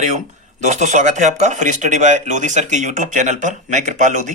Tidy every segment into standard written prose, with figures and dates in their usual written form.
हरिओम दोस्तों, स्वागत है आपका free study bye Lodhi sir के यूट्यूब चैनल पर। मैं कृपाल लोधी।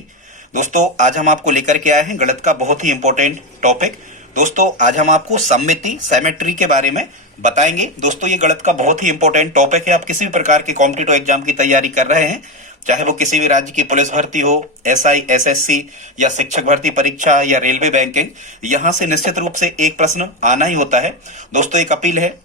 दोस्तों, आज हम आपको लेकर के आए हैं गणित का बहुत ही इंपॉर्टेंट टॉपिक। दोस्तों, आज हम आपको सममिति सिमेट्री के बारे में बताएंगे। दोस्तों, ये गणित का बहुत ही इंपॉर्टेंट टॉपिक है। आप किसी भी प्रकार के कॉम्पिटिटिव एग्जाम की तैयारी कर रहे हैं, चाहे वो किसी भी राज्य की पुलिस भर्ती हो, एसआई, एसएससी या शिक्षक भर्ती परीक्षा या रेलवे बैंकिंग, यहाँ से निश्चित रूप से एक प्रश्न आना ही होता है। दोस्तों, एक अपील है,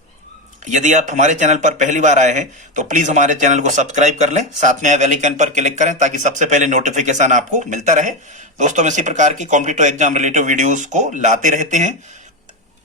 यदि आप हमारे चैनल पर पहली बार आए हैं तो प्लीज हमारे चैनल को सब्सक्राइब कर लें, साथ में बेल आइकन पर क्लिक करें ताकि सबसे पहले नोटिफिकेशन आपको मिलता रहे। दोस्तों, हम इसी प्रकार की कॉम्पिटिटिव एग्जाम रिलेटेड वीडियोस को लाते रहते हैं।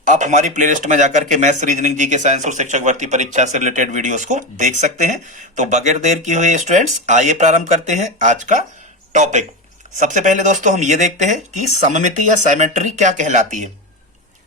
आप हमारी प्लेलिस्ट में जाकर के मैथ्स, रीजनिंग, जीके, साइंस और शिक्षक भर्ती परीक्षा से रिलेटेड वीडियोस को देख सकते हैं। तो बगैर देर किए हुए स्टूडेंट्स, आइए प्रारंभ करते हैं आज का टॉपिक। सबसे पहले दोस्तों हम ये देखते हैं कि सममिति या सिमेट्री क्या कहलाती है।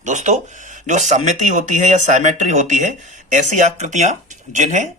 दोस्तों, जो सममिति होती है या सिमेट्री होती है, ऐसी आकृतियां जिन्हें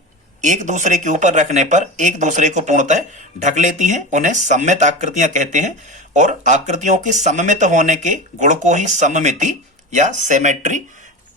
एक दूसरे के ऊपर रखने पर एक दूसरे को पूर्णतः ढक लेती हैं, उन्हें सममित आकृतियां कहते हैं। और आकृतियों के सममित होने के गुण को ही सममिति या सिमेट्री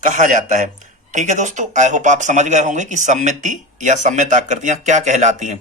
कहा जाता है। ठीक है दोस्तों, आई होप आप समझ गए होंगे कि सममिति या सममित आकृतियां क्या कहलाती हैं।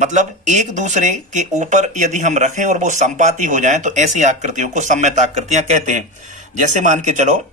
मतलब एक दूसरे के ऊपर यदि हम रखें और वो समपाती हो जाएं तो ऐसी आकृतियों को सममित आकृतियां कहते हैं। जैसे मान के चलो,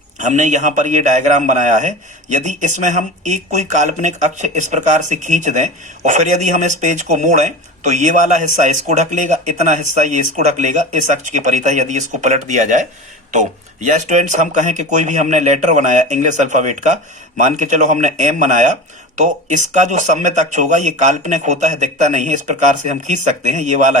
हमने यहाँ पर ये डायग्राम बनाया है। यदि इसमें हम एक कोई काल्पनिक अक्ष इस प्रकार से खींच दें और फिर यदि हम इस पेज को मोड़ें तो ये वाला हिस्सा इसको ढक लेगा, इतना हिस्सा ये इसको ढक लेगा। इस अक्ष के परितः यदि इसको पलट दिया जाए तो, या स्टूडेंट्स हम कहें कि कोई भी हमने लेटर बनाया इंग्लिश अल्फाबेट का, मान के चलो हमने एम बनाया, तो इसका जो सममित अक्ष होगा ये काल्पनिक होता है, दिखता नहीं है। इस प्रकार से हम खींच सकते हैं, ये वाला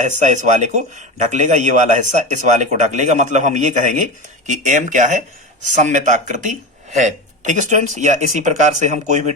हिस्सा इस वाले को ढक लेगा, ये वाला हिस्सा इस वाले को ढक लेगा। मतलब हम ये कहेंगे कि एम क्या है, सममित आकृति है। ठीक है स्टूडेंट्स, या इसी प्रकार से हम कोई भी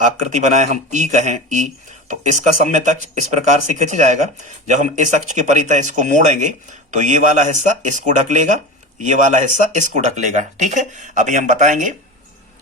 आकृति बनाए, हम ई कहें, ई, तो इसका सममित अक्ष इस प्रकार से खिंच जाएगा। जब हम इस अक्ष के परितः इसको मोड़ेंगे तो ये वाला हिस्सा इसको ढक लेगा, ये वाला हिस्सा इसको ढक लेगा। ठीक है, अभी हम बताएंगे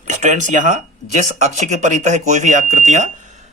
स्टूडेंट्स, यहां जिस अक्ष के परितः कोई भी आकृतियां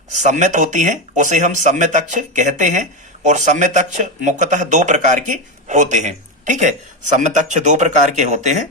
सममित होती हैं उसे हम सममित अक्ष कहते हैं। और सममित अक्ष मुख्यतः दो प्रकार के होते हैं। ठीक है, सममित अक्ष दो प्रकार के होते हैं।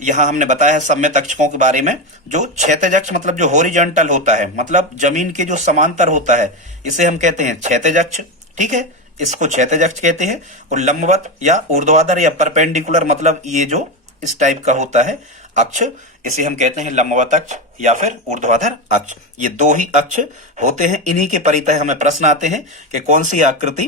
यहां हमने बताया है सममित अक्षों के बारे में। जो क्षैतिज अक्ष मतलब जो हॉरिजॉन्टल होता है, मतलब जमीन के जो समांतर होता है, इसे हम कहते हैं क्षैतिज अक्ष। ठीक है, इसको क्षैतिज अक्ष कहते हैं। और लंबवत या ऊर्ध्वाधर या परपेंडिकुलर, मतलब ये जो इस टाइप का होता है अक्ष, इसे हम कहते हैं लंबवत अक्ष या फिर ऊर्ध्वाधर अक्ष। ये दो ही अक्ष होते हैं। इन्हीं के परितः हमें प्रश्न आते हैं कि कौन सी आकृति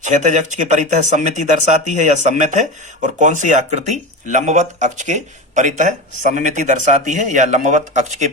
क्षैतिज अक्ष के परितः सममिति दर्शाती है या सममित है, और कौन सी आकृति लंबवत अक्ष के परितः सममिति दर्शाती है या लंबवत अक्ष के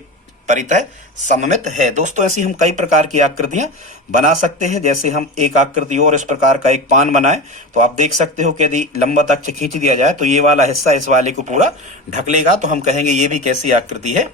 परितः सममित है। दोस्तों, ऐसी हम कई प्रकार की आकृतियां बना सकते हैं। जैसे हम एक आकृति और इस प्रकार का एक पान बनाए तो आप देख सकते हो कि यदि लंबवत अक्ष खींच दिया जाए तो ये वाला हिस्सा इस वाले को पूरा ढक लेगा, तो हम कहेंगे ये भी कैसी आकृति है,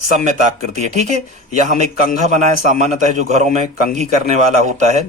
सममित आकृति है। ठीक है, या हम एक कंघा बनाए, सामान्यतः जो घरों में कंघी करने वाला होता है।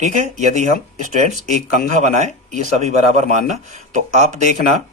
ठीक है, यदि हम स्टूडेंट्स एक कंघा बनाए, ये सभी बराबर मानना, तो आप देखना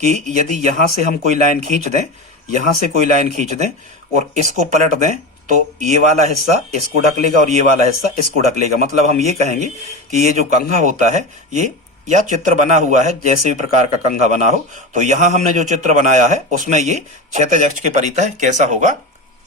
कि यदि यहां से हम कोई लाइन खींच दें, यहां से कोई लाइन खींच दें और इसको पलट दें तो ये वाला हिस्सा इसको ढक लेगा और ये वाला हिस्सा इसको ढक लेगा। मतलब हम ये कहेंगे कि ये जो कंघा होता है, ये या चित्र बना हुआ है, जैसे भी प्रकार का कंघा बना हो, तो यहां हमने जो चित्र बनाया है उसमें ये क्षैतिज अक्ष के परितः कैसा होगा,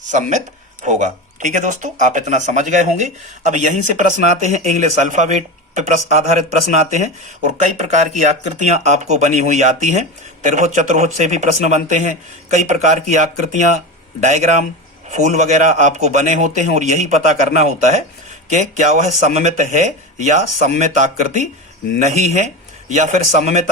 सममित होगा। ठीक है दोस्तों, आप इतना समझ गए होंगे। अब यहीं से प्रश्न आते हैं, इंग्लिश अल्फाबेट पे आधारित प्रश्न आते हैं और कई प्रकार की आकृतियां आपको बनी हुई आती हैं। त्रिभुज, चतुर्भुज से भी प्रश्न बनते हैं। कई प्रकार की आकृतियां, डायग्राम, फूल वगैरह आपको बने होते हैं और यही पता करना होता है कि क्या वह सममित है या सममित आकृति नहीं है, या फिर सममित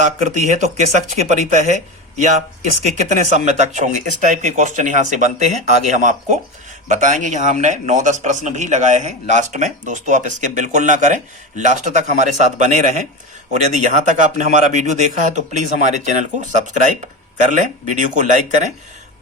आकृति है तो किस अक्ष के परितः है, या इसके कितने सममित अक्ष होंगे। इस टाइप के क्वेश्चन यहां से बनते हैं, आगे हम आपको बताएंगे। यहाँ हमने 9-10 प्रश्न भी लगाए हैं लास्ट में। दोस्तों, आप इसके बिल्कुल ना करें, लास्ट तक हमारे साथ बने रहें। और यदि यहाँ तक आपने हमारा वीडियो देखा है तो प्लीज हमारे चैनल को सब्सक्राइब कर लें, वीडियो को लाइक करें।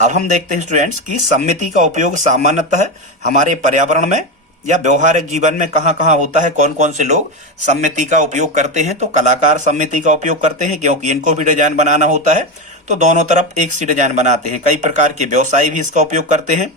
अब हम देखते हैं स्टूडेंट्स कि सममिति का उपयोग सामान्यतः हमारे पर्यावरण में या व्यवहारिक जीवन में कहाँ कहाँ होता है, कौन कौन से लोग सममिति का उपयोग करते हैं। तो कलाकार सममिति का उपयोग करते हैं, क्योंकि इनको भी डिजाइन बनाना होता है, तो दोनों तरफ एक सी डिजाइन बनाते हैं। कई प्रकार के व्यवसायी भी इसका उपयोग करते हैं।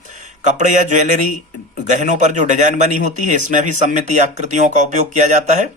कपड़े या ज्वेलरी, गहनों पर जो डिजाइन बनी होती है, इसमें भी सममिति आकृतियों का उपयोग किया जाता है।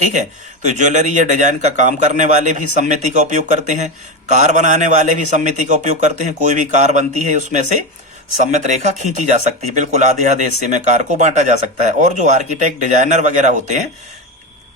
ठीक है, तो ज्वेलरी या डिजाइन का काम करने वाले भी सममिति का उपयोग करते हैं। कार बनाने वाले भी सममिति का उपयोग करते हैं। कोई भी कार बनती है उसमें से सममित रेखा खींची जा सकती है, बिल्कुल आधे आधे हिस्से में कार को बांटा जा सकता है। और जो आर्किटेक्ट डिजाइनर वगैरह होते हैं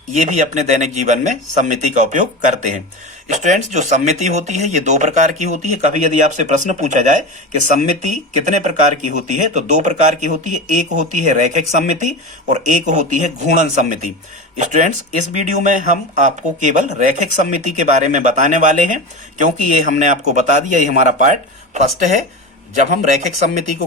ये भी अपने दैनिक जीवन में सममिति का उपयोग करते हैं। स्टूडेंट्स, जो सममिति होती है ये दो प्रकार की होती है। कभी यदि आपसे प्रश्न पूछा जाए कि सममिति कितने प्रकार की होती है, तो दो प्रकार की होती है। एक होती है रैखिक सममिति और एक होती है घूर्णन सममिति। स्टूडेंट्स, इस वीडियो में हम आपको केवल रैखिक सममिति के बारे में बताने वाले हैं, क्योंकि ये हमने आपको बता दिया, ये हमारा पार्ट फर्स्ट है। जब हम रैखिक सममिति को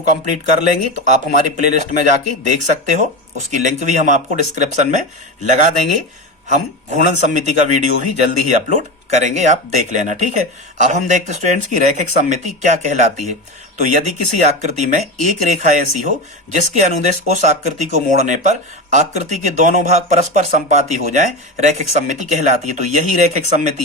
कंप्लीट कर लेंगे तो आप हमारी प्लेलिस्ट में जाके देख सकते हो, उसकी लिंक भी हम आपको डिस्क्रिप्शन में लगा देंगे। हम घूर्णन सममिति का वीडियो भी जल्दी ही अपलोड करेंगे, आप देख लेना, ठीक है। अब हम देखते स्टूडेंट्स की रैखिक सममिति क्या कहलाती है। तो यदि किसी आकृति में एक रेखा ऐसी हो जिसके अनुदेश उस आकृति को मोड़ने पर आकृति के दोनों भाग परस्पर संपाती हो जाएं, रैखिक सममिति कहलाती है। तो यही रैखिक सममिति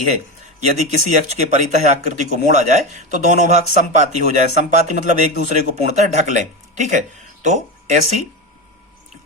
है। यदि किसी अक्ष के परितः आकृति को मोड़ा जाए तो दोनों भाग संपाती हो जाए। संपाती मतलब एक दूसरे को पूर्णतः ढक लें, ठीक है। तो ऐसी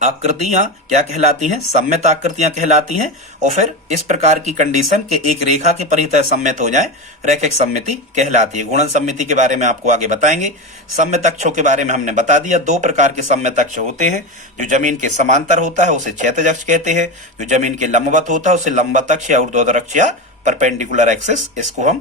आकृतियां क्या कहलाती हैं? सममित आकृतियां कहलाती हैं। और फिर इस प्रकार की कंडीशन के एक रेखा के परितः सममित हो जाए, रैखिक सममिति कहलाती है। घूर्णन सममिति के बारे में आपको आगे बताएंगे। सममित अक्षों के बारे में हमने बता दिया, दो प्रकार के सममित अक्ष होते हैं। जो जमीन के समांतर होता है उसे क्षैतिज अक्ष कहते हैं, जो जमीन के लंबवत होता है उसे लंबवत अक्ष या ऊर्ध्वाधर अक्ष या परपेंडिकुलर एक्सिस इसको हम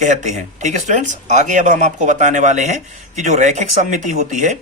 कहते हैं, ठीक है स्टूडेंट्स। आगे अब हम आपको बताने वाले हैं कि जो रैखिक सममिति होती है,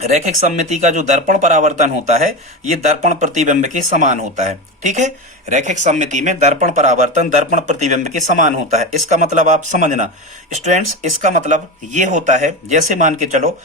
रैखिक सममिति का जो दर्पण परावर्तन होता है ये दर्पण प्रतिबिंब के समान होता है, ठीक है। रैखिक सममिति में दर्पण परावर्तन दर्पण प्रतिबिंब के समान होता है। इसका मतलब आप समझना स्टूडेंट्स, इसका मतलब ये होता है, जैसे मान के चलो,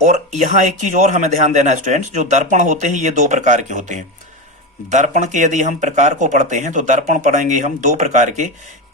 और यहाँ एक चीज और हमें ध्यान देना है स्टूडेंट्स, जो दर्पण होते हैं ये दो प्रकार के होते हैं। दर्पण के यदि हम प्रकार को पढ़ते हैं तो दर्पण पढ़ेंगे हम दो प्रकार के।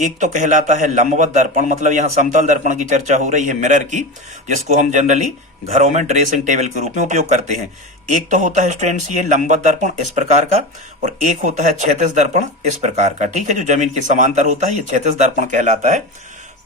एक तो कहलाता है लंबवत दर्पण, मतलब यहाँ समतल दर्पण की चर्चा हो रही है, मिरर की, जिसको हम जनरली घरों में ड्रेसिंग टेबल के रूप में उपयोग करते हैं। एक तो होता है स्टूडेंट्स ये लंबवत दर्पण इस प्रकार का, और एक होता है क्षैतिज दर्पण इस प्रकार का, ठीक है। जो जमीन के समांतर होता है ये क्षैतिज दर्पण कहलाता है।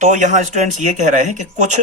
तो यहाँ स्टूडेंट्स ये कह रहे हैं कि कुछ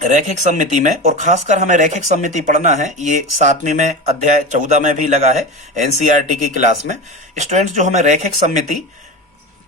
रैखिक सममिति में, और खासकर हमें रैखिक सममिति पढ़ना है, ये 7वीं में अध्याय 14 में भी लगा है एनसीईआरटी की क्लास में। स्टूडेंट्स, जो हमें रैखिक सममिति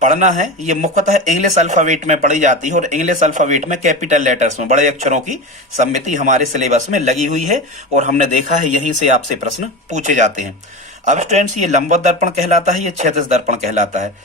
पढ़ना है ये मुख्यतः इंग्लिश अल्फाबेट में पढ़ी जाती है, और इंग्लिश अल्फाबेट में कैपिटल लेटर्स में बड़े अक्षरों की सममिति हमारे सिलेबस में लगी हुई है, और हमने देखा है यहीं से आपसे प्रश्न पूछे जाते हैं। अब स्टूडेंट्स, ये लंबवत दर्पण कहलाता है, ये क्षैतिज दर्पण कहलाता है।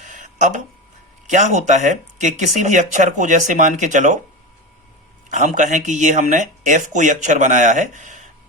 अब क्या होता है कि किसी भी अक्षर को, जैसे मान के चलो हम कहें कि ये हमने एफ कोई अक्षर बनाया है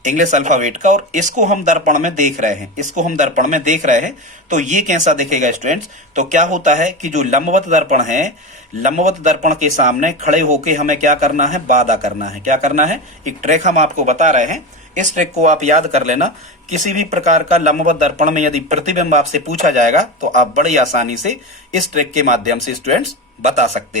इंग्लिश अल्फाबेट का, और इसको हम दर्पण में देख रहे हैं, तो ये कैसा दिखेगा स्टूडेंट्स? तो क्या होता है कि जो लंबवत दर्पण है, लंबवत दर्पण के सामने खड़े होके हमें क्या करना है? बाधा करना है। क्या करना है? एक ट्रिक हम आपको बता रहे हैं, इस ट्रिक को आप याद कर लेना। किसी भी प्रकार का लंबवत दर्पण में यदि प्रतिबिंब आपसे पूछा जाएगा तो आप बड़ी आसानी से इस ट्रिक के माध्यम से स्टूडेंट्स बता सकते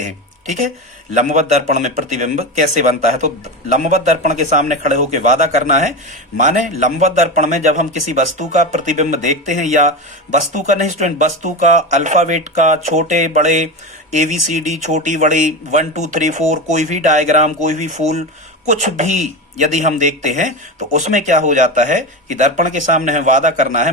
हैं, ठीक है। लंबवत दर्पण में प्रतिबिंब कैसे बनता है? तो लंबवत दर्पण के सामने खड़े होकर वादा करना है, माने लंबवत दर्पण में जब हम किसी वस्तु का प्रतिबिंब देखते हैं, या वस्तु का नहीं स्टूडेंट, वस्तु का अल्फाबेट का छोटे बड़े ABCD छोटी बड़ी 1 2 3 4 कोई भी डायग्राम, कोई भी फूल, कुछ भी यदि हम देखते हैं तो उसमें क्या हो जाता है कि दर्पण के सामने हमें वादा करना है,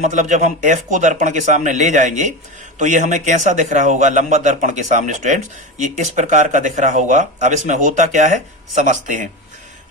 मतलब जब हम F को दर्पण के सामने ले जाएंगे तो ये हमें कैसा दिख रहा होगा? लंबवत दर्पण के सामने स्टूडेंट्स ये इस प्रकार का दिख रहा होगा। अब इसमें होता क्या है समझते हैं।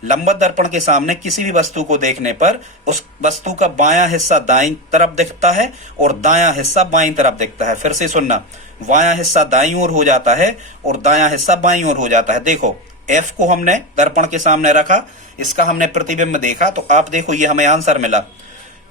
लंबवत दर्पण के सामने किसी भी वस्तु को देखने पर उस वस्तु का बायां हिस्सा दाईं तरफ दिखता है और दायां हिस्सा बाईं तरफ दिखता है। फिर से सुनना, बायां हिस्सा दाईं ओर हो जाता है और दायां हिस्सा बाईं ओर हो जाता है। देखो F को हमने दर्पण के सामने रखा, इसका हमने प्रतिबिंब देखा, तो आप देखो ये हमें आंसर मिला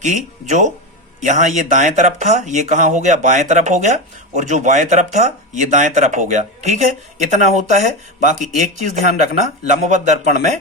कि जो यहाँ ये दाएं तरफ था ये कहाँ हो गया? बाएं तरफ हो गया, और जो बाएं तरफ था ये दाएं तरफ हो गया, ठीक है। इतना होता है। बाकी एक चीज ध्यान रखना, लंबवत दर्पण में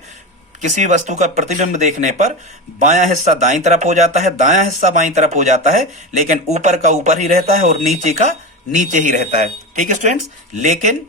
किसी वस्तु का प्रतिबिंब देखने पर बायां हिस्सा दाईं तरफ हो जाता है, दायां हिस्सा बाईं तरफ हो जाता है, लेकिन ऊपर का ऊपर ही रहता है और नीचे का नीचे ही रहता है, ठीक है स्टूडेंट्स। लेकिन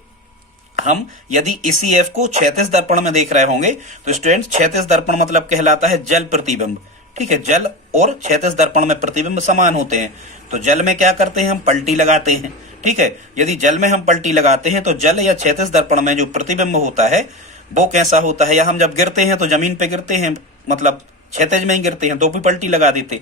हम यदि इसी एफ को क्षैतिज दर्पण में देख रहे होंगे तो स्टूडेंट्स क्षैतिज दर्पण मतलब कहलाता है जल प्रतिबिंब, ठीक है। जल और क्षैतिज दर्पण में प्रतिबिंब समान होते हैं। तो जल में क्या करते हैं? हम पलटी लगाते हैं, ठीक है। यदि जल में हम पलटी लगाते हैं तो जल या क्षैतिज दर्पण में जो प्रतिबिंब होता है वो कैसा होता है? या हम जब गिरते हैं तो जमीन पे गिरते हैं, मतलब क्षैतिज में ही गिरते हैं, तो भी पलटी लगा देते।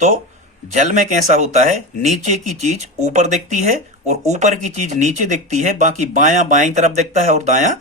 तो जल में कैसा होता है? नीचे की चीज ऊपर दिखती है और ऊपर की चीज नीचे दिखती है, बाकी बायां बाईं तरफ दिखता है और दायां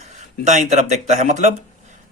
दाईं तरफ दिखता है। मतलब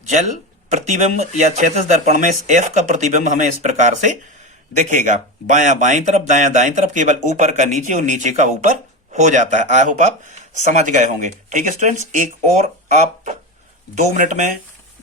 जल प्रतिबिंब या क्षैतिज दर्पण में इस एफ का प्रतिबिंब हमें इस प्रकार से दिखेगा, बायां बाईं तरफ, दायां दाईं तरफ, केवल ऊपर का नीचे और नीचे का ऊपर हो जाता है। आई होप आप समझ गए होंगे। ठीक है स्टूडेंट्स, एक और आप 2 मिनट में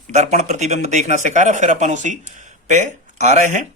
दर्पण प्रतिबिंब देखना सिखा रहा है, फिर अपन उसी पे आ रहे हैं।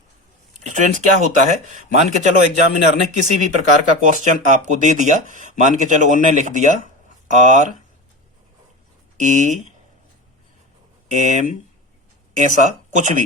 स्टूडेंट्स क्या होता है, मान के चलो एग्जामिनर ने किसी भी प्रकार का क्वेश्चन आपको दे दिया, मान के चलो उनने लिख दिया REM ऐसा कुछ भी,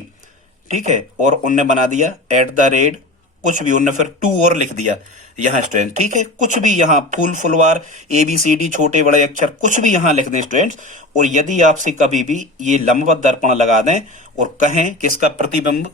ठीक है, और उनने बना दिया @ कुछ भी, उनने फिर 2 और लिख दिया यहां स्टूडेंट। ठीक है, कुछ भी यहां फूल फुलवार ABCD छोटे बड़े अक्षर कुछ भी यहां लिख दें स्टूडेंट्स। और यदि आपसे कभी भी ये लंबवत दर्पण लगा दें और कहें कि इसका प्रतिबिंब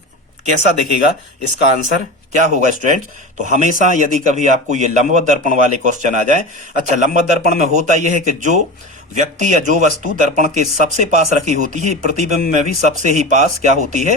कैसा दिखेगा, इसका आंसर क्या होगा स्टूडेंट्स, तो हमेशा यदि कभी आपको ये लंबवत दर्पण वाले क्वेश्चन आ जाए, अच्छा लंबवत दर्पण में होता यह है कि जो व्यक्ति या जो वस्तु दर्पण के सबसे पास रखी होती है, प्रतिबिंब में भी सबसे ही पास क्या होती है,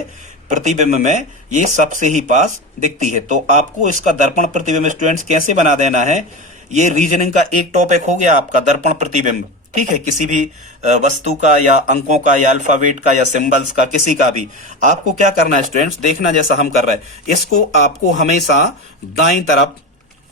प्रतिबिंब में ये सबसे ही पास दिखती है। तो आपको इसका दर्पण प्रतिबिंब स्टूडेंट्स कैसे बना देना है, ये रीजनिंग का एक टॉपिक हो गया आपका दर्पण प्रतिबिंब। ठीक है, किसी भी वस्तु का या अंकों का या अल्फाबेट का या सिंबल्स का, किसी का भी, आपको क्या करना है स्टूडेंट्स, देखना जैसा हम कर रहे हैं, इसको आपको हमेशा दाईं तरफ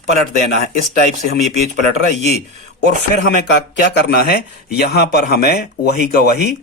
पलट देना है। इस टाइप से हम ये पेज पलट रहा है ये, और फिर हमें क्या करना है, यहां पर हमें वही का वही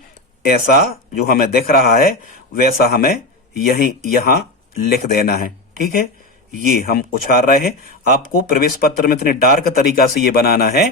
ऐसा जो हमें दिख रहा है वैसा हमें यहां लिख देना है। ठीक है, ये हम उछाल रहे हैं। आपको प्रवेश पत्र में इतने डार्क तरीका से ये बनाना है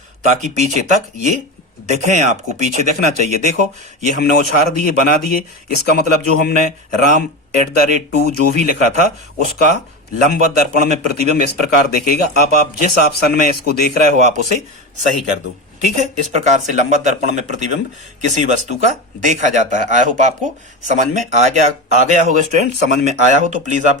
ताकि पीछे तक ये दिखे, आपको पीछे दिखना चाहिए। देखो ये हमने उछाल दिए, बना दिए, इसका मतलब जो हमने राम @2 जो भी लिखा था उसका लंबवत दर्पण में प्रतिबिंब इस प्रकार दिखेगा। अब आप जिस ऑप्शन में इसको देख रहे हो आप उसे सही कर दो। ठीक है, इस प्रकार से लंबवत दर्पण में प्रतिबिंब किसी वस्तु का देखा जाता है। आई होप आपको समझ में आ गया होगा स्टूडेंट। समझ में आया हो तो प्लीज आप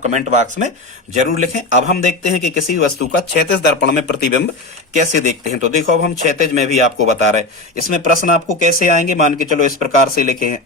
कमेंट बॉक्स में जरूर लिखें। अब हम देखते हैं कि किसी वस्तु का क्षैतिज दर्पण में प्रतिबिंब कैसे देखते हैं। तो देखो अब हम क्षैतिज में भी आपको बता रहे हैं, इसमें प्रश्न आपको कैसे आएंगे, मान के चलो इस प्रकार से लिखे हैं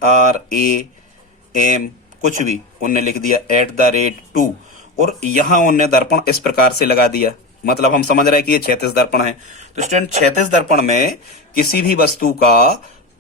RAM कुछ भी, उनने लिख दिया @ 2 और यहां उनने दर्पण इस प्रकार से लगा दिया, मतलब हम समझ रहे हैं कि ये क्षैतिज दर्पण है। तो स्टूडेंट क्षैतिज दर्पण में किसी भी वस्तु का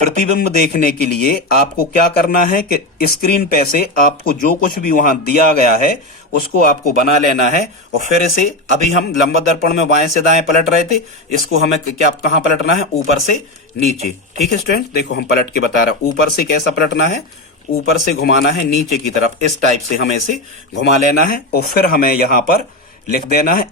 प्रतिबिंब देखने के लिए आपको क्या करना है कि स्क्रीन पे से आपको जो कुछ भी वहां दिया गया है उसको आपको बना लेना है, और फिर इसे, अभी हम लंबवत दर्पण में बाएं से दाएं पलट रहे थे, इसको हमें क्या कहां पलटना है, ऊपर से नीचे। ठीक है स्टूडेंट, देखो हम पलट के बता रहे हैं, ऊपर से कैसा पलटना है, ऊपर से घुमाना है नीचे की तरफ, इस टाइप से हमें इसे घुमा लेना है, और फिर हमें यहां पर लिख देना है,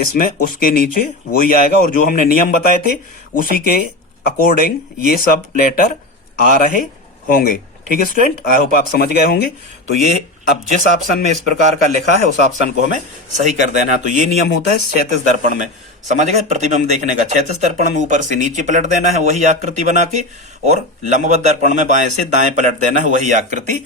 इसमें उसके नीचे वही आएगा, और जो हमने नियम बताए थे उसी के अकॉर्डिंग ये सब लेटर आ रहे होंगे। ठीक है स्टूडेंट, आई होप आप समझ गए होंगे। तो ये अब जिस ऑप्शन में इस प्रकार का लिखा है उस ऑप्शन को हमें सही कर देना है। तो ये नियम होता है क्षैतिज दर्पण में, समझ गए, प्रतिबिंब देखने का। क्षैतिज दर्पण में ऊपर से नीचे पलट देना है वही आकृति बना के, और लंबवत दर्पण में बाएं से दाएं पलट देना है वही आकृति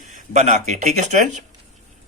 बना के। ठीक है स्टूडेंट्स,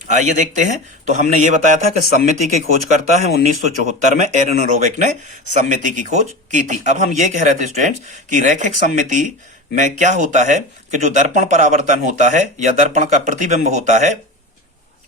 आइए देखते हैं। तो हमने ये बताया था कि सममिति की खोज करता है 1974 में एरेनोरोविक ने सममिति की खोज की थी। अब हम ये कह रहे थे स्टूडेंट्स कि रैखिक सममिति में क्या होता है कि जो दर्पण परावर्तन होता है या दर्पण का प्रतिबिंब होता है,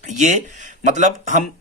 ये मतलब हम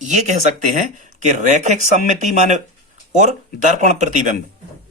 ये कह सकते हैं कि रैखिक सममिति माने और दर्पण प्रतिबिंब,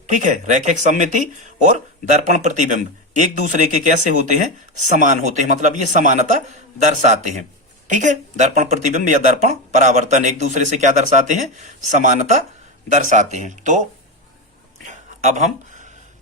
ठीक है, रैखिक सममिति और दर्पण प्रतिबिंब एक दूसरे के कैसे होते हैं, समान होते हैं, मतलब ये समानता दर्शाते हैं। ठीक है, दर्पण प्रतिबिंब या दर्पण परावर्तन एक दूसरे से क्या दर्शाते हैं, समानता दर्शाते हैं। तो अब हम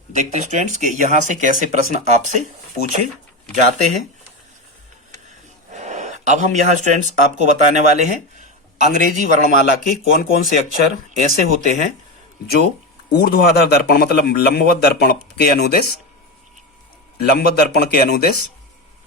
देखते हैं स्टूडेंट्स कि यहां से कैसे प्रश्न आपसे पूछे जाते हैं। अब हम यहां स्टूडेंट्स आपको बताने वाले हैं अंग्रेजी वर्णमाला के कौन कौन से अक्षर ऐसे होते हैं जो ऊर्ध्वाधर दर्पण मतलब लंबवत दर्पण के अनुदेश, लंबवत दर्पण के अनुदेश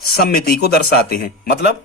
सममिति को दर्शाते हैं। मतलब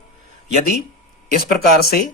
यदि इस प्रकार से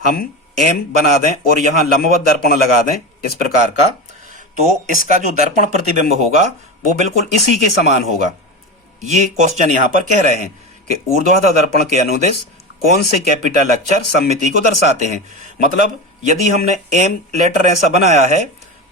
हम एम बना दें और यहां लंबवत दर्पण लगा दें इस प्रकार का, तो इसका जो दर्पण प्रतिबिंब होगा वो बिल्कुल इसी के समान होगा। ये क्वेश्चन यहां पर कह रहे हैं कि ऊर्ध्वाधर दर्पण के अनुदेश कौन से कैपिटल अक्षर सममिति को दर्शाते हैं। मतलब यदि हमने एम लेटर ऐसा बनाया है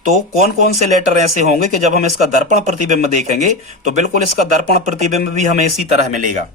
तो कौन कौन से लेटर ऐसे होंगे कि जब हम इसका दर्पण प्रतिबिंब देखेंगे तो बिल्कुल इसका दर्पण प्रतिबिंब भी हमें इसी तरह मिलेगा।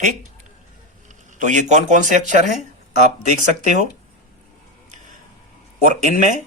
ठीक, तो ये कौन कौन से अक्षर हैं आप देख सकते हो, और इनमें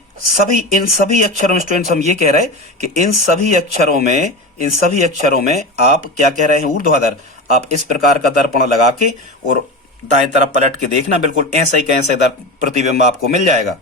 इन सभी अक्षरों में स्टूडेंट्स हम ये कह रहे हैं कि इन सभी अक्षरों में इन सभी अक्षरों में आप क्या कह रहे हैं, ऊर्ध्वाधर। आप इस प्रकार का दर्पण लगा के और दाएं तरफ पलट के देखना, बिल्कुल ऐसा ही कैसा प्रतिबिंब आपको मिल जाएगा,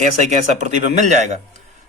ऐसा ही कैसा प्रतिबिंब मिल जाएगा।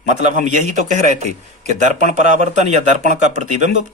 मतलब हम यही तो कह रहे थे कि दर्पण परावर्तन या दर्पण का प्रतिबिंब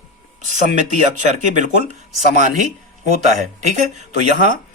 सममितीय अक्षर के बिल्कुल समान ही होता है। ठीक है, तो यहाँ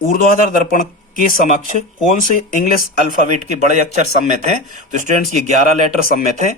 ऊर्ध्वाधर दर्पण के समक्ष कौन से इंग्लिश अल्फाबेट के बड़े अक्षर सम्मित हैं? तो स्टूडेंट्स ये 11 लेटर सम्मित हैं,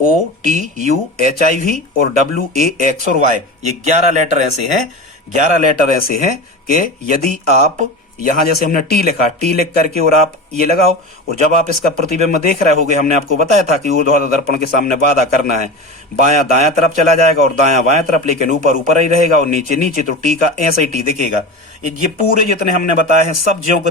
MOTUHIV और WAX और Y। ये 11 लेटर ऐसे हैं, 11 लेटर ऐसे हैं कि यदि आप यहां जैसे हमने टी लिखा, टी लिख करके और आप ये लगाओ, और जब आप इसका प्रतिबिंब देख रहे होगे, हमने आपको बताया था कि ऊर्ध्वाधर दर्पण के सामने वादा करना है, बायां दायां तरफ चला जाएगा और दायां बायां तरफ, लेकिन ऊपर ऊपर ही रहेगा और नीचे नीचे। तो टी का ऐसा ही टी दिखेगा। ये पूरे जितने हमने बताए हैं सब ज्यों के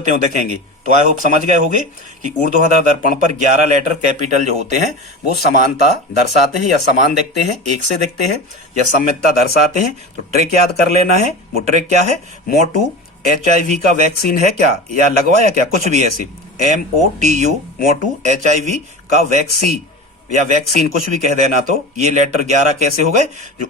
त्यों दिखेंगे। तो आई होप समझ गए होगे कि ऊर्ध्वाधर दर्पण पर 11 लेटर कैपिटल जो होते हैं वो समानता दर्शाते हैं या समान दिखते हैं, एक से दिखते हैं या सममितता दर्शाते हैं। तो ट्रिक याद कर लेना है। वो ट्रिक क्या है? मोटू HIV का वैक्सीन है क्या, या लगवाया क्या, कुछ भी ऐसी, MOTU मोटू HIV का वैक्सीन या वैक्सीन कुछ भी कह देना। तो ये लेटर 11 कैसे हो गए? जो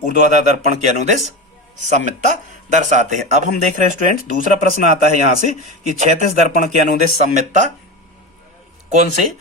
ऊर्ध्वाधर दर्पण के अनुदिश सममितता दर्शाते हैं। अब हम देख रहे हैं स्टूडेंट्स, दूसरा प्रश्न आता है यहां से कि क्षैतिज दर्पण के अनुदिश सममितता कौन से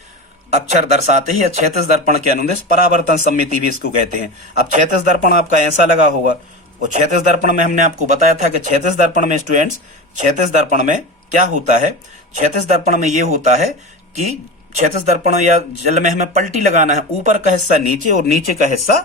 अक्षर दर्शाते हैं, या क्षैतिज दर्पण के अनुदिश परावर्तन सममिति भी इसको कहते हैं। अब क्षैतिज दर्पण आपका ऐसा लगा होगा, और क्षैतिज दर्पण में हमने आपको बताया था कि क्षैतिज दर्पण में स्टूडेंट्स, क्षैतिज दर्पण में क्या होता है? क्षैतिज दर्पण में ये होता है कि क्षैतिज दर्पण या जल में हमें पलटी लगाना है, ऊपर का हिस्सा नीचे और नीचे का हिस्सा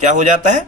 क्या हो जाता है?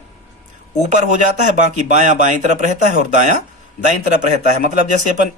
ऊपर हो जाता है। बाकी बायां बाईं तरफ रहता है और दायां दाईं तरफ रहता है। मतलब जैसे अपन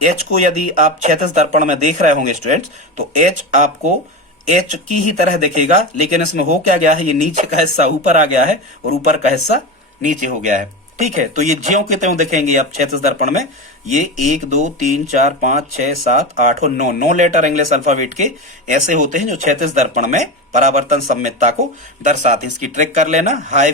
H को यदि आप क्षैतिज दर्पण में देख रहे होंगे स्टूडेंट्स, तो H आपको H की ही तरह दिखेगा, लेकिन इसमें हो क्या गया है, ये नीचे का हिस्सा ऊपर आ गया है और ऊपर का हिस्सा नीचे हो गया है। ठीक है, तो ये ज्यों के त्यों दिखेंगे आप क्षैतिज दर्पण में। ये 1 2 3 4 5 6 7 8 और 9 लेटर इंग्लिश अल्फाबेट के ऐसे होते हैं जो क्षैतिज दर्पण में परावर्तन सममितता को दर्शाते हैं। इसकी ट्रिक कर लेना, हाई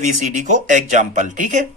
VCD को एग्जाम्पल। ठीक है,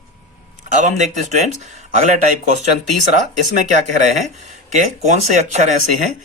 अब हम देखते स्टूडेंट्स अगला टाइप क्वेश्चन तीसरा। इसमें क्या कह रहे हैं कि कौन से अक्षर ऐसे हैं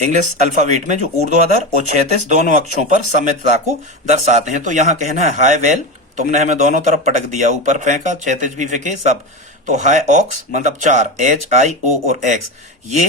इंग्लिश अल्फाबेट में जो ऊर्ध्वाधर और क्षैतिज दोनों अक्षों पर सममितता को दर्शाते हैं। तो यहाँ कहना है हाई वेल, तुमने हमें दोनों तरफ पटक दिया, ऊपर फेंका, क्षैतिज भी फेंके सब। तो हाई ऑक्स मतलब 4, HIO और X। ये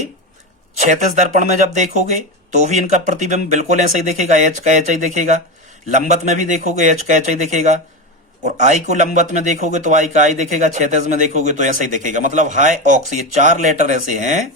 क्षैतिज दर्पण में जब देखोगे तो भी इनका प्रतिबिंब बिल्कुल ऐसा ही दिखेगा, H का HI दिखेगा। लंबत में भी देखोगे H का HI दिखेगा, और I को लंबत में देखोगे तो I का I दिखेगा, क्षैतिज में देखोगे तो ऐसा ही दिखेगा। मतलब हाई ऑक्स, ये 4 लेटर ऐसे हैं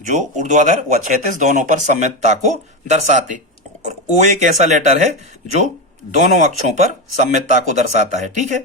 जो ऊर्ध्वाधर व क्षैतिज दोनों पर सममितता को दर्शाते। और O एक ऐसा लेटर है जो दोनों अक्षों पर सममितता को दर्शाता है। ठीक है,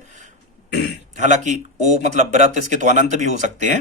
हालांकि O मतलब व्रत, इसके तो अनंत भी हो सकते हैं,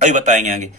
अभी बताएंगे आगे।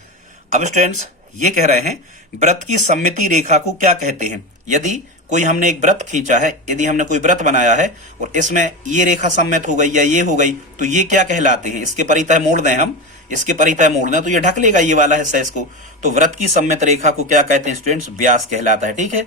अब स्टूडेंट्स ये कह रहे हैं व्रत की सममिति रेखा को क्या कहते हैं? यदि कोई हमने एक व्रत खींचा है, यदि हमने कोई व्रत बनाया है और इसमें ये रेखा सम्मित हो गई या ये हो गई, तो ये क्या कहलाते हैं? इसके परितः मोड़ दें हम, इसके परितः मोड़ दें तो ये ढक लेगा ये वाला हिस्सा इसको। तो व्रत की सम्मित रेखा को क्या कहते हैं स्टूडेंट्स? व्यास कहलाता है। ठीक है,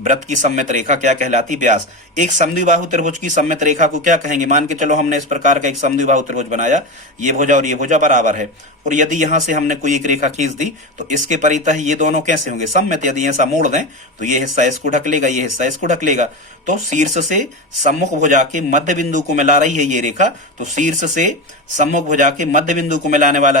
व्रत की सम्मित रेखा क्या कहलाती? व्यास। एक समद्विबाहु त्रिभुज की सम्मित रेखा को क्या कहेंगे? मान के चलो हमने इस प्रकार का एक समद्विबाहु त्रिभुज बनाया, ये भुजा और ये भुजा बराबर है, और यदि यहां से हमने कोई एक रेखा खींच दी तो इसके परितः ये दोनों कैसे होंगे? सम्मित। यदि ऐसा मोड़ दें तो ये हिस्सा इसको ढक लेगा, ये हिस्सा इसको ढक लेगा। तो शीर्ष से सम्मुख भुजा के मध्य बिंदु को मिला रही है ये रेखा, तो शीर्ष से सम्मुख भुजा के मध्य बिंदु को मिलाने वाला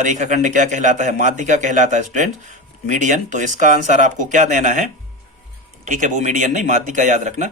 रेखाखंड क्या कहलाता है? माध्यिका कहलाता है स्टूडेंट, मीडियन। तो इसका आंसर आपको क्या देना है? ठीक है, वो मीडियन नहीं, माध्यिका याद रखना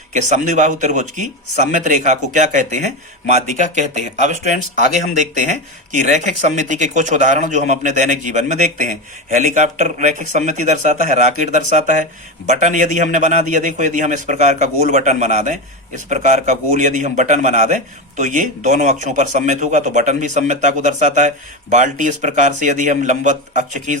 कि समद्विबाहु त्रिभुज की सममित रेखा को क्या कहते हैं? माध्यिका कहते हैं। अब स्टूडेंट्स आगे हम देखते हैं कि रैखिक सममिति के कुछ उदाहरण जो हम अपने दैनिक जीवन में देखते हैं। हेलीकॉप्टर रैखिक सममिति दर्शाता है, रॉकेट दर्शाता है। बटन यदि हमने बना दिया, देखो यदि हम इस प्रकार का गोल बटन बना दें, इस प्रकार का गोल यदि हम बटन बना दें तो ये दोनों अक्षों पर सम्मित होगा, तो बटन भी सम्मितता को दर्शाता है। बाल्टी इस प्रकार से यदि हम लंबवत अक्ष खींच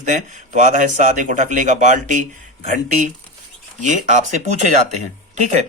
दें तो आधा हिस्सा आधे को ढक लेगा। बाल्टी, घंटी, ये आपसे पूछे जाते हैं। ठीक है,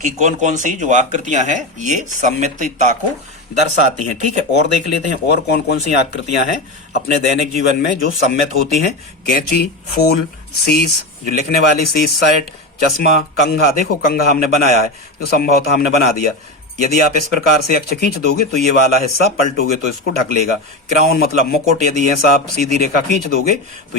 कि कौन कौन सी जो आकृतियां हैं ये सममितता को दर्शाती हैं। ठीक है, और देख लेते हैं और कौन कौन सी आकृतियां हैं अपने दैनिक जीवन में जो सम्मित होती हैं। कैंची, फूल, शीश, जो लिखने वाली शीश, शर्ट, चश्मा, कंघा। देखो कंघा हमने बनाया है, जो संभवतः हमने बना दिया। यदि आप इस प्रकार से अक्ष खींच दोगे तो ये वाला हिस्सा पलटोगे तो इसको ढक लेगा। क्राउन मतलब मुकुट, यदि ऐसा आप सीधी रेखा खींच दोगे तो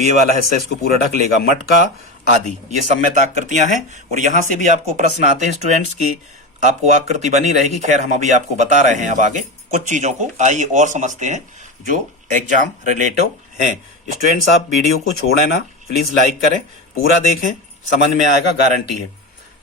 ये वाला हिस्सा इसको पूरा ढक लेगा। मटका आदि ये सम्मित आकृतियां हैं। और यहां से भी आपको प्रश्न आते हैं स्टूडेंट्स की आपको आकृति बनी रहेगी। खैर हम अभी आपको बता रहे हैं अब आगे कुछ चीजों को, आइए और समझते हैं जो एग्जाम रिलेटिव हैं। स्टूडेंट्स आप वीडियो को छोड़े ना, प्लीज लाइक करें, पूरा देखें, समझ में आएगा, गारंटी है।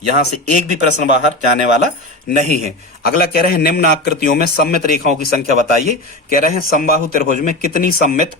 यहां से एक भी प्रश्न बाहर जाने वाला नहीं है। अगला कह रहे हैं निम्न आकृतियों में सममित रेखाओं की संख्या बताइए। कह रहे हैं समबाहु त्रिभुज में कितनी सममित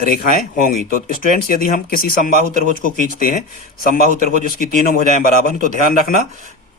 रेखाएं होंगी। तो स्टूडेंट्स यदि हम किसी समबाहु त्रिभुज को खींचते हैं, समबाहु त्रिभुज उसकी तीनों भुजाएं बराबर हैं, तो ध्यान रखना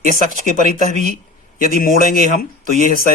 इस अक्ष के परितः भी यदि मोड़ेंगे हम तो ये हिस्सा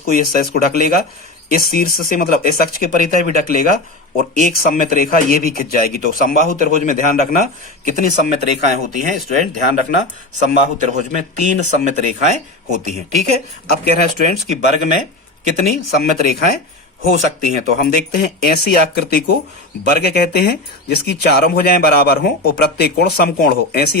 इसको ढक लेगा। इस शीर्ष से मतलब इस अक्ष के परितः भी ढक लेगा और एक सममित रेखा ये भी खिंच जाएगी। तो समबाहु त्रिभुज में ध्यान रखना कितनी सममित रेखाएं होती हैं। स्टूडेंट ध्यान रखना समबाहु त्रिभुज में 3 सममित रेखाएं होती हैं। ठीक है, अब कह रहे हैं स्टूडेंट्स की वर्ग में कितनी सममित रेखाएं हो सकती हैं। तो हम देखते हैं ऐसी आकृति को वर्ग कहते हैं जिसकी चारों भुजाएं बराबर हो और प्रत्येक कोण समकोण हो। ऐसी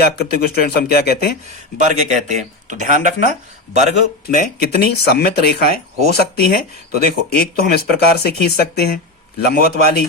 आकृति को स्टूडेंट्स हम क्या कहते हैं, वर्ग कहते हैं। तो ध्यान रखना वर्ग में कितनी सममित रेखाएं हो सकती हैं। तो देखो एक तो हम इस प्रकार से खींच सकते हैं, लंबवत वाली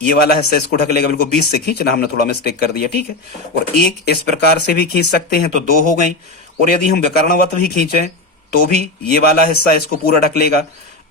ये वाला हिस्सा इसको ढक लेगा, बिल्कुल 20 से खींचना, हमने थोड़ा मिस्टेक कर दिया। ठीक है, और एक इस प्रकार से भी खींच सकते हैं तो 2 हो गई। और यदि हम विकर्णवत भी खींचे तो भी ये वाला हिस्सा इसको पूरा ढक लेगा।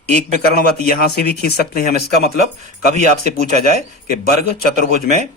एक विकर्णवत यहां से भी खींच सकते हैं हम। इसका मतलब कभी आपसे पूछा जाए कि वर्ग चतुर्भुज में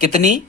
कितनी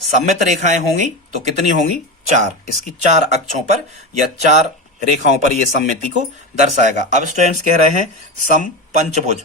सममित रेखाएं होंगी तो कितनी होंगी, 4। इसकी 4 अक्षों पर या 4 रेखाओं पर यह सममिति को दर्शाएगा। अब स्टूडेंट्स कह रहे हैं सम पंचभुज।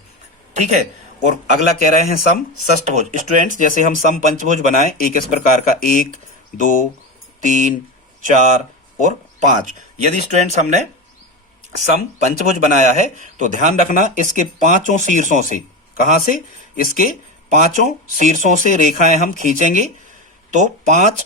ठीक है, और अगला कह रहे हैं सम षष्ठभुज। स्टूडेंट्स जैसे हम सम पंचभुज बनाए एक इस प्रकार का 1 2 3 4 और 5। यदि स्टूडेंट्स हमने सम पंचभुज बनाया है तो ध्यान रखना इसके 5 शीर्षों से, कहां से, इसके 5 शीर्षों से रेखाएं हम खींचेंगे तो 5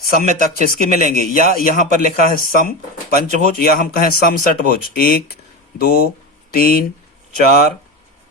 सममित अक्ष इसके मिलेंगे। या यहां पर लिखा है सम पंचभुज या हम कहें सम षटभुज, 1 2 3 4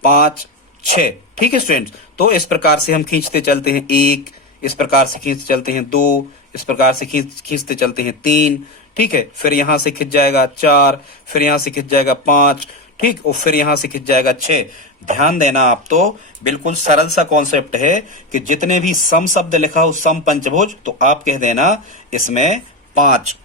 5 6। ठीक है स्टूडेंट्स, तो इस प्रकार से हम खींचते चलते हैं 1, इस प्रकार से खींचते चलते हैं 2, इस प्रकार से खींचते चलते हैं 3। ठीक है, फिर यहां से खिंच जाएगा 4, फिर यहां से खिंच जाएगा 5। ठीक, और फिर यहां से खिंच जाएगा 6। ध्यान देना आप, तो बिल्कुल सरल सा कॉन्सेप्ट है कि जितने भी सम शब्द लिखा हो सम पंचभुज तो आप कह देना इसमें 5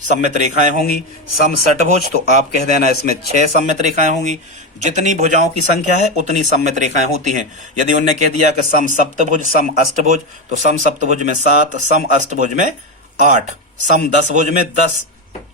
सममित रेखाएं होंगी। सम षटभुज तो आप कह देना इसमें 6 सममित रेखाएं होंगी। जितनी भुजाओं की संख्या है उतनी सममित रेखाएं होती हैं। यदि उन्होंने कह दिया कि सम सप्तभुज सम अष्टभुज तो सम सप्तभुज में 7, सम अष्टभुज में 8, सम दशभुज में 10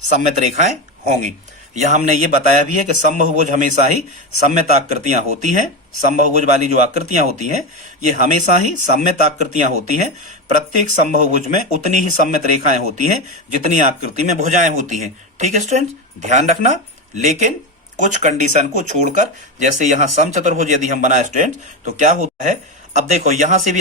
सममित रेखाएं होंगी। यह हमने ये बताया भी है कि समबाहुभुज हमेशा ही सममित आकृतियां होती हैं। समबाहुभुज वाली जो आकृतियां होती हैं ये हमेशा ही सममित आकृतियां होती हैं। प्रत्येक समबाहुभुज में उतनी ही सममित रेखाएं होती हैं जितनी आकृति में भुजाएं होती हैं। ठीक है स्टूडेंट्स, ध्यान रखना। लेकिन कुछ कंडीशन को छोड़कर, जैसे यहाँ समचतुर्भुज यदि हम बनाए स्टूडेंट्स तो क्या होता है, अब देखो यहां से भी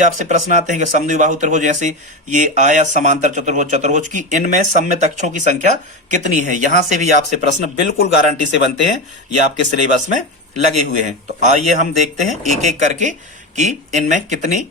आपसे प्रश्न आते हैं कि समद्विबाहु त्रिभुज जैसे ये आयत समांतर चतुर्भुज की इनमें सममित अक्षों की संख्या कितनी है। यहां से भी आपसे प्रश्न बिल्कुल गारंटी से बनते हैं, ये आपके सिलेबस में लगे हुए हैं। तो आइए हम देखते हैं एक एक करके कि इनमें कितनी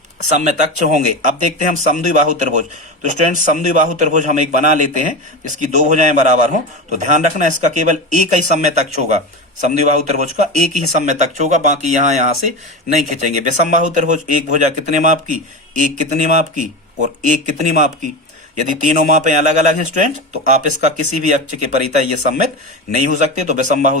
सममित अक्ष होंगे। अब देखते हैं हम समद्विबाहु त्रिभुज। तो स्टूडेंट्स समद्विबाहु त्रिभुज हम एक बना लेते हैं जिसकी 2 भुजाएं बराबर हो। तो ध्यान रखना इसका केवल एक ही सममित अक्ष होगा। समद्विबाहु त्रिभुज का एक ही सममित अक्ष होगा, बाकी यहां से नहीं खींचेंगे। विषमबाहु त्रिभुज एक भुजा कितने माप की, एक कितनी माप की और एक कितनी माप की। यदि तीनों मापें अलग अलग हैं स्टूडेंट्स तो आप इसका किसी भी अक्ष के परितः ये सममित नहीं हो सकते। तो विषमबाहु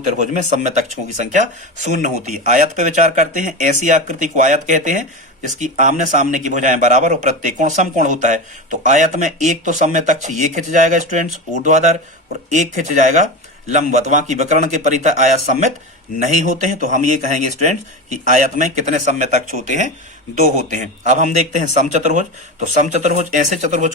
त्रिभुज में सममित अक्षों की संख्या 0 होती है। आयत पे विचार करते हैं। ऐसी आकृति को आयत कहते हैं जिसकी आमने सामने की भुजाएं बराबर और प्रत्येक कोण समकोण होता है। तो आयत में एक तो सममित अक्ष ये खिंच जाएगा स्टूडेंट्स ऊर्ध्वाधर और एक खिंच जाएगा लंबवत। वहां की विकर्ण के परितः आयत सममित नहीं होते हैं। तो हम ये कहेंगे स्टूडेंट्स कि आयत में कितने सममित अक्ष होते हैं, 2 होते हैं। अब हम देखते हैं समचतुर्भुज। तो समचतुर्भुज ऐसे चतुर्भुज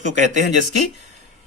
को कहते हैं जिसकी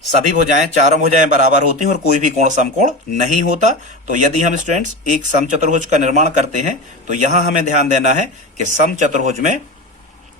सभी भुजाएं, चारों भुजाएं बराबर होती हैं और कोई भी कोण समकोण नहीं होता। तो यदि हम स्टूडेंट्स एक समचतुर्भुज का निर्माण करते हैं तो यहां हमें ध्यान देना है कि समचतुर्भुज में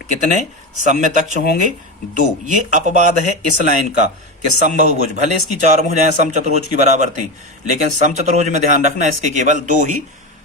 कितने सममित अक्ष होंगे, 2। ये अपवाद है इस लाइन का कि समबाहुभुज भले इसकी 4 भुजाएं समचतुर्भुज की बराबर थी, लेकिन समचतुर्भुज में ध्यान रखना इसके केवल 2 ही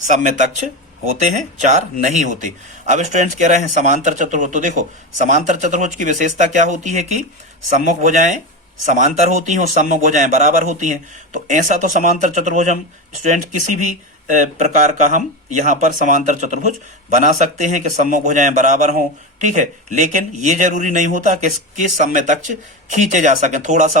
सममित अक्ष होते हैं, 4 नहीं होते। अब स्टूडेंट्स कह रहे हैं समांतर चतुर्भुज। तो देखो समांतर चतुर्भुज की विशेषता क्या होती है कि सम्मुख भुजाएं समांतर होती हैं और सम्मुख भुजाएं बराबर होती हैं। तो ऐसा तो समांतर चतुर्भुज हम स्टूडेंट किसी भी प्रकार का हम यहाँ पर समांतर चतुर्भुज बना सकते हैं कि सम्मुख भुजाएं बराबर हों, ठीक है। लेकिन ये जरूरी नहीं होता कि इसके सममित अक्ष खींचे जा सकें। थोड़ा सा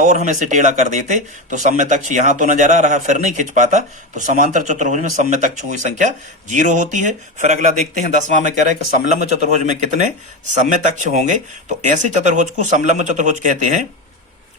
और हम इसे टेढ़ा कर देते तो सममित अक्ष यहाँ तो नजर आ रहा, फिर नहीं खींच पाता। तो समांतर चतुर्भुज में सममित अक्षों की संख्या 0 होती है। फिर अगला देखते हैं 10वां में कह रहा है कि समलंब चतुर्भुज में कितने सममित अक्ष होंगे। तो ऐसे चतुर्भुज को समलंब चतुर्भुज कहते हैं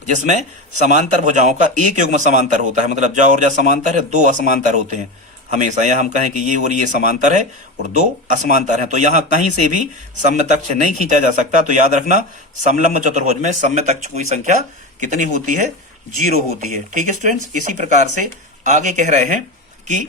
जिसमें समांतर भुजाओं का एक युग्म समांतर होता है। मतलब जा और जा समांतर है, दो असमांतर होते हैं हमेशा। या हम कहें कि ये और ये समांतर है और दो असमांतर हैं, तो यहाँ कहीं से भी सममित अक्ष नहीं खींचा जा सकता। तो याद रखना समलंब चतुर्भुज में सममित अक्ष की संख्या कितनी होती है? 0 होती है, ठीक है स्टूडेंट्स। इसी प्रकार से आगे कह रहे हैं कि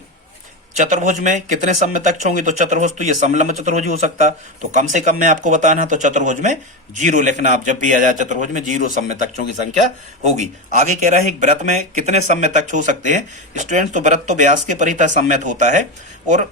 चतुर्भुज में कितने सममित अक्ष होंगे। तो चतुर्भुज तो ये समलंब चतुर्भुज हो सकता, तो कम से कम में आपको बताना, तो चतुर्भुज में 0 लिखना। आप जब भी आ जाए चतुर्भुज में 0 सममित अक्षों की संख्या होगी। आगे कह रहा है एक वृत्त में कितने सममित अक्ष हो सकते हैं स्टूडेंट्स। तो वृत्त तो व्यास के परितः सममित होता है और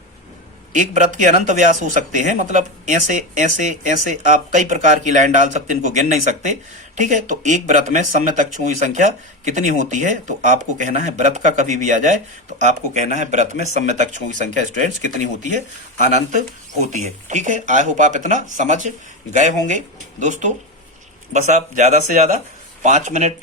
एक वृत्त के अनंत व्यास हो सकते हैं। मतलब ऐसे ऐसे ऐसे आप कई प्रकार की लाइन डाल सकते हैं, इनको गिन नहीं सकते, ठीक है। तो एक वृत्त में सममित अक्षों की संख्या कितनी होती है? तो आपको कहना है वृत्त का कभी भी आ जाए तो आपको कहना है वृत्त में सममित अक्षों की संख्या स्टूडेंट्स कितनी होती है? अनंत होती है, ठीक है। आई होप आप इतना समझ गए होंगे दोस्तों। बस आप ज्यादा से ज्यादा 5 मिनट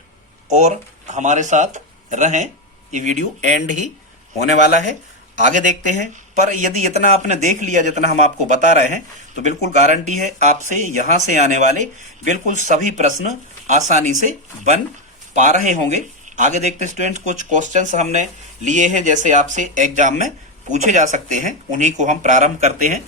और हमारे साथ रहें, ये वीडियो एंड ही होने वाला है। आगे देखते हैं। पर यदि इतना आपने देख लिया जितना हम आपको बता रहे हैं तो बिल्कुल गारंटी है आपसे यहां से आने वाले बिल्कुल सभी प्रश्न आसानी से बन पा रहे होंगे। आगे देखते स्टूडेंट्स, कुछ क्वेश्चंस हमने लिए हैं जैसे आपसे एग्जाम में पूछे जा सकते हैं, उन्हीं को हम प्रारंभ करते हैं।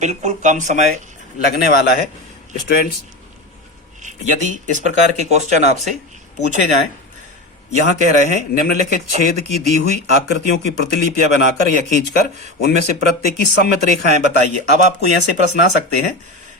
बिल्कुल कम समय लगने वाला है स्टूडेंट्स। यदि इस प्रकार के क्वेश्चन आपसे पूछे जाएं, यहाँ कह रहे हैं निम्नलिखित छेद की दी हुई आकृतियों की प्रतिलिपियां बनाकर या खींचकर उनमें से प्रत्येक की सममित रेखाएं बताइए। अब आपको यहाँ से प्रश्न आ सकते हैं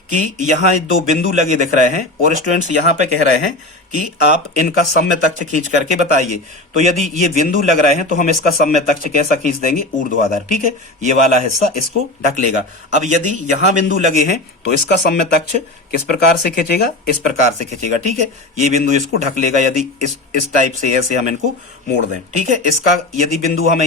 कि यहाँ 2 बिंदु लगे दिख रहे हैं और स्टूडेंट्स यहाँ पे कह रहे हैं कि आप इनका सममित अक्ष खींच करके बताइए। तो यदि ये बिंदु लग रहे हैं तो हम इसका सममित अक्ष कैसा खींच देंगे? ऊर्ध्वाधर, ठीक है। ये वाला हिस्सा इसको ढक लेगा। अब यदि यहाँ बिंदु लगे हैं तो इसका सममित अक्ष किस प्रकार से खींचेगा? इस प्रकार से खींचेगा, ठीक है। ये बिंदु इसको ढक लेगा यदि इस टाइप से ऐसे हम इनको मोड़ दें, ठीक है। इसका यदि बिंदु हमें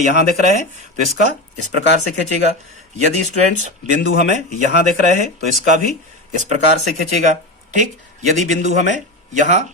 यहाँ दिख रहे हैं तो इसका इस प्रकार से खींचेगा। यदि स्टूडेंट्स बिंदु हमें यहाँ दिख रहे हैं तो इसका भी इस प्रकार से खींचेगा, ठीक। यदि बिंदु हमें यहाँ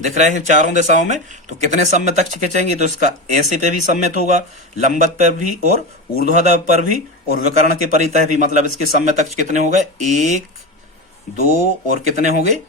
दिख रहे हैं चारों दिशाओं में तो कितने सममित अक्ष खींचेंगे? तो इसका ऐसे पे भी सममित होगा, लंबवत पर भी और ऊर्ध्वाधर पर भी और विकर्ण के परितः भी। मतलब इसके सममित अक्ष कितने हो गए? 1, 2 और कितने होंगे?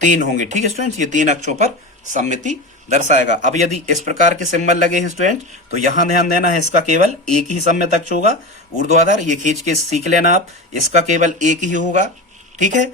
3 होंगे, ठीक है स्टूडेंट्स। ये 3 अक्षों पर सममिति दर्शाएगा। अब यदि इस प्रकार के सिंबल लगे हैं स्टूडेंट तो यहां ध्यान देना है, इसका केवल एक ही सममित अक्ष होगा, ऊर्ध्वाधर। ये खींच के सीख लेना आप, इसका केवल एक ही होगा, ठीक है।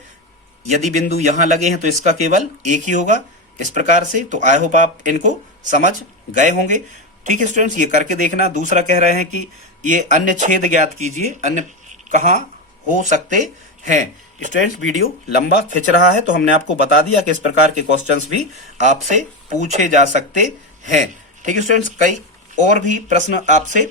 यदि बिंदु यहां लगे हैं तो इसका केवल एक ही होगा, इस प्रकार से। तो आई होप आप इनको समझ गए होंगे, ठीक है स्टूडेंट्स। ये करके देखना। दूसरा कह रहे हैं कि ये अन्य छेद ज्ञात कीजिए, अन्य कहां हो सकते हैं। स्टूडेंट्स वीडियो लंबा खिंच रहा है तो हमने आपको बता दिया कि इस प्रकार के क्वेश्चंस भी आपसे पूछे जा सकते हैं, ठीक है स्टूडेंट्स। कई और भी प्रश्न आपसे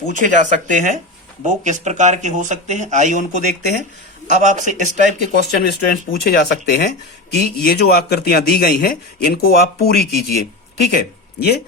पूछे जा सकते हैं, वो किस प्रकार के हो सकते हैं आइए उनको देखते हैं। अब आपसे इस टाइप के क्वेश्चन में स्टूडेंट्स पूछे जा सकते हैं कि ये जो आकृतियां दी गई हैं इनको आप पूरी कीजिए, ठीक है। ये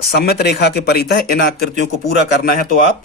सममित रेखा के परितः इन आकृतियों को पूरा करना है तो आप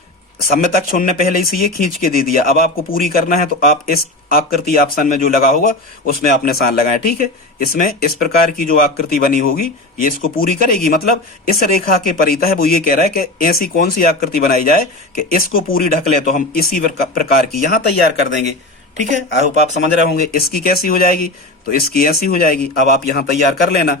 सममित अक्ष उन्होंने पहले से ये खींच के दे दिया। अब आपको पूरी करना है तो आप इस आकृति ऑप्शन में जो लगा होगा उसमें आप निशान लगाएं, ठीक है। इसमें इस प्रकार की जो आकृति बनी होगी ये इसको पूरी करेगी। मतलब इस रेखा के परितः वो ये कह रहा है कि ऐसी कौन सी आकृति बनाई जाए कि इसको पूरी ढक ले, तो हम इसी प्रकार की यहाँ तैयार कर देंगे, ठीक है। आई होप आप समझ रहे होंगे। इसकी कैसी हो जाएगी? तो इसकी ऐसी हो जाएगी। अब आप यहाँ तैयार कर लेना।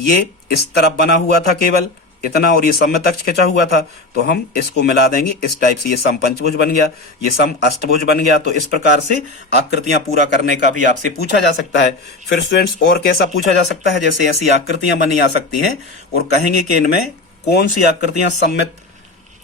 ये इस तरफ बना हुआ था केवल इतना और ये सममित अक्ष खिंचा हुआ था, तो हम इसको मिला देंगे इस टाइप से। ये सम पंचभुज बन गया, ये सम अष्टभुज बन गया। तो इस प्रकार से आकृतियां पूरा करने का भी आपसे पूछा जा सकता है। फिर स्टूडेंट्स और कैसा पूछा जा सकता है? जैसे ऐसी आकृतियां बनी आ सकती हैं और कहेंगे कि इनमें कौन सी आकृतियां सममित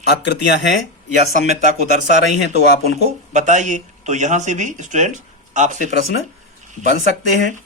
आकृतियां हैं या सममितता को दर्शा रही हैं, तो आप उनको बताइए। तो यहां से भी स्टूडेंट्स आपसे प्रश्न बन सकते हैं,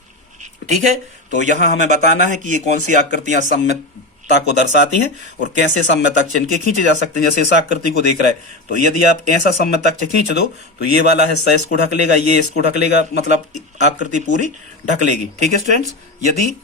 ठीक है। तो यहां हमें बताना है कि ये कौन सी आकृतियां सममितता को दर्शाती हैं और कैसे सममित अक्ष इनके खींचे जा सकते हैं। जैसे इस आकृति को देख रहा है तो यदि आप ऐसा सममित अक्ष खींच दो तो ये वाला हिस्सा इसको ढक लेगा, ये इसको ढक लेगा, मतलब आकृति पूरी ढक लेगी, ठीक है स्टूडेंट्स। यदि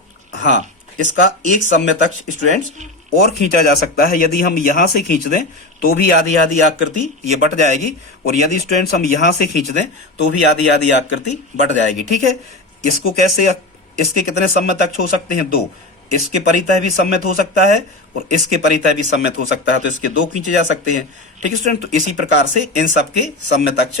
हाँ, इसका एक सममित अक्ष स्टूडेंट्स और खींचा जा सकता है। यदि हम यहां से खींच दें तो भी आधी आधी आकृति ये बट जाएगी, और यदि स्टूडेंट्स हम यहां से खींच दें तो भी आधी आधी आकृति बट जाएगी। ठीक है, इसको कैसे, इसके कितने सममित अक्ष हो सकते हैं? 2। इसके परितः भी सममित हो सकता है और इसके परितः भी सममित हो सकता है, तो इसके 2 खींचे जा सकते हैं। ठीक है स्टूडेंट, तो इसी प्रकार से इन सब के सममित अक्ष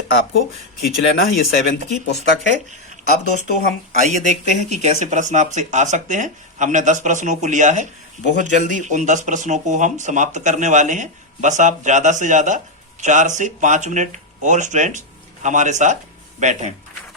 आपको खींच लेना है। ये 7th की पुस्तक है। अब दोस्तों हम आइए देखते हैं कि कैसे प्रश्न आपसे आ सकते हैं। हमने 10 प्रश्नों को लिया है, बहुत जल्दी उन 10 प्रश्नों को हम समाप्त करने वाले हैं। बस आप ज्यादा से ज्यादा 4 से 5 मिनट और स्टूडेंट्स हमारे साथ बैठें।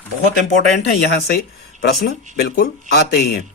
बहुत इंपॉर्टेंट है, यहां से प्रश्न बिल्कुल आते ही हैं।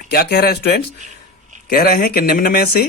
क्या कह रहे हैं स्टूडेंट्स? कह रहे हैं कि निम्न में से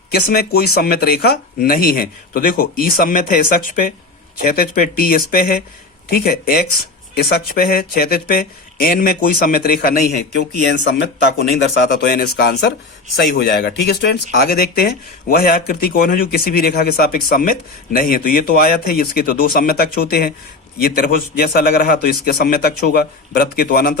किसमें कोई सममित रेखा नहीं है। तो देखो, ई सममित है इस अक्ष पे, क्षैतिज पे, टी इस पे है। ठीक है, एक्स इस अक्ष पे है, क्षैतिज पे। एन में कोई सममित रेखा नहीं है, क्योंकि एन सममितता को नहीं दर्शाता, तो एन इसका आंसर सही हो जाएगा। ठीक है स्टूडेंट्स, आगे देखते हैं। वह आकृति कौन है जो किसी भी रेखा के सापेक्ष सममित नहीं है? तो ये तो आयत है, इसके तो 2 सममित अक्ष होते हैं। ये त्रिभुज जैसा लग रहा, तो इसके सममित अक्ष होगा। वृत्त के तो अनंत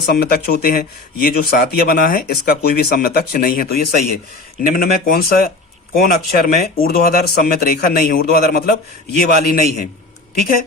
सममित अक्ष होते हैं। ये जो सातिया बना है, इसका कोई भी सममित अक्ष नहीं है, तो ये सही है। निम्न में कौन अक्षर में ऊर्ध्वाधर सममित रेखा नहीं है? ऊर्ध्वाधर मतलब ये वाली नहीं है। ठीक है,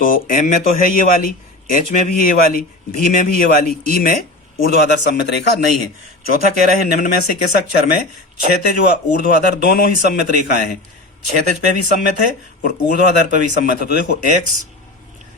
तो एम में तो है ये वाली, एच में भी ये वाली, भी में भी ये वाली, ई में ऊर्ध्वाधर सममित रेखा नहीं है। चौथा कह रहे हैं निम्न में से किस अक्षर में क्षैतिज व ऊर्ध्वाधर दोनों ही सममित रेखाएं हैं? क्षैतिज पे भी सममित है और ऊर्ध्वाधर पे भी सममित है। तो देखो, एक्स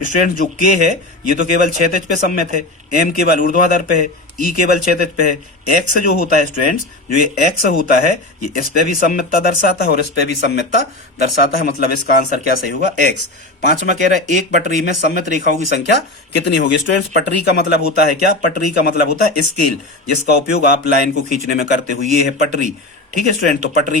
स्टूडेंट जो के है ये तो केवल क्षैतिज पे सममित है, एम केवल ऊर्ध्वाधर पे है, ई केवल क्षैतिज पे है। एक्स जो होता है स्टूडेंट्स, जो ये एक्स होता है, ये इस पे भी सममितता दर्शाता है और इस पे भी सममितता दर्शाता है, मतलब इसका आंसर क्या सही होगा? एक्स। 5वां कह रहा है एक पटरी में सममित रेखाओं की संख्या कितनी होगी? स्टूडेंट्स, पटरी का मतलब होता है क्या? पटरी का मतलब होता है स्केल, जिसका उपयोग आप लाइन को खींचने में करते हो, ये है पटरी। ठीक है स्टूडेंट, तो पटरी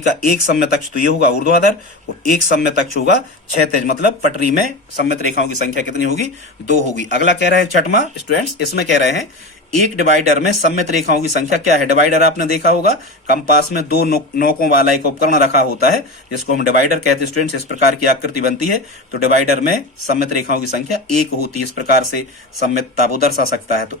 का एक सममित अक्ष तो ये होगा ऊर्ध्वाधर, और एक सममित अक्ष होगा क्षैतिज, मतलब पटरी में सममित रेखाओं की संख्या कितनी होगी? 2 होगी। अगला कह रहा है 6वां स्टूडेंट्स, इसमें कह रहे हैं एक डिवाइडर में सममित रेखाओं की संख्या क्या है? डिवाइडर आपने देखा होगा, कंपास में 2 नोकों वाला एक उपकरण रखा होता है, जिसको हम डिवाइडर कहते हैं स्टूडेंट्स। इस प्रकार की आकृति बनती है, तो डिवाइडर में सममित रेखाओं की संख्या 1 होती है। इस प्रकार से सममितता वो दर्शा सकता है, तो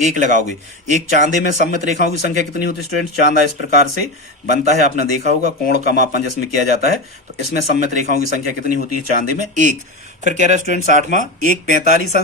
1 लगाओगे। एक चांदे में सममित रेखाओं की संख्या कितनी होती है स्टूडेंट्स? चांदा इस प्रकार से बनता है, आपने देखा होगा, कोण का मापन जिसमें किया जाता है, तो इसमें सममित रेखाओं की संख्या कितनी होती है चांदे में? 1। फिर कह रहे हैं स्टूडेंट्स 8वां, एक 45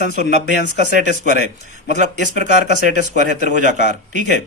अंश और 90 अंश का सेट स्क्वायर है, मतलब इस प्रकार का सेट स्क्वायर है त्रिभुजाकार। ठीक है,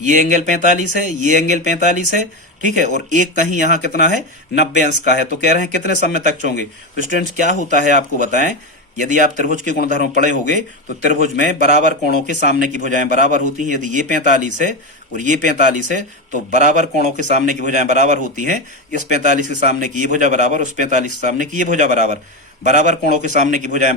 ये एंगल 45 है, ये एंगल 45 है। ठीक है, और एक कहीं यहां कितना है? 90 अंश का है। तो कह रहे हैं कितने सममित अक्ष होंगे? तो स्टूडेंट्स क्या होता है आपको बताएं, यदि आप त्रिभुज के गुणधर्म पढ़े होंगे तो त्रिभुज में बराबर कोणों के सामने की भुजाएं बराबर होती हैं। यदि ये 45 है और ये 45 है तो बराबर कोणों के सामने की भुजाएं बराबर होती हैं। इस 45 के सामने की ये भुजा बराबर, उस 45 के सामने की ये भुजा बराबर, बराबर कोणों के सामने की भुजाएं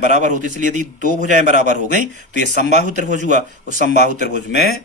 बराबर होती, इसलिए यदि 2 भुजाएं बराबर हो गई तो ये समबाहु त्रिभुज हुआ। और समबाहु त्रिभुज में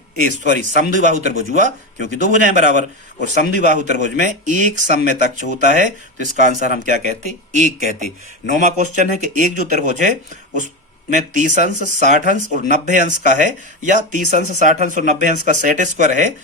समद्विबाहु त्रिभुज हुआ, क्योंकि 2 भुजाएं बराबर। और समद्विबाहु त्रिभुज में एक सममित अक्ष होता है, तो इसका आंसर हम क्या कहते? 1 कहते। 9वां क्वेश्चन है कि एक जो त्रिभुज है उसमें 30 अंश, 60 अंश और 90 अंश का है, या 30 अंश, 60 अंश और 90 अंश का सेट स्क्वायर है,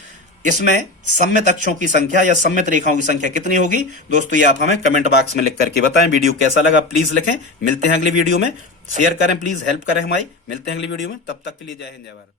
इसमें सममित अक्षों की संख्या या सममित रेखाओं की संख्या कितनी होगी? दोस्तों ये आप हमें कमेंट बॉक्स में लिख करके बताएं। वीडियो कैसा लगा प्लीज लिखें। मिलते हैं अगली वीडियो में, शेयर करें प्लीज, हेल्प करें हमारी। मिलते हैं अगली वीडियो में, तब तक के लिए जय हिंद जय भारत।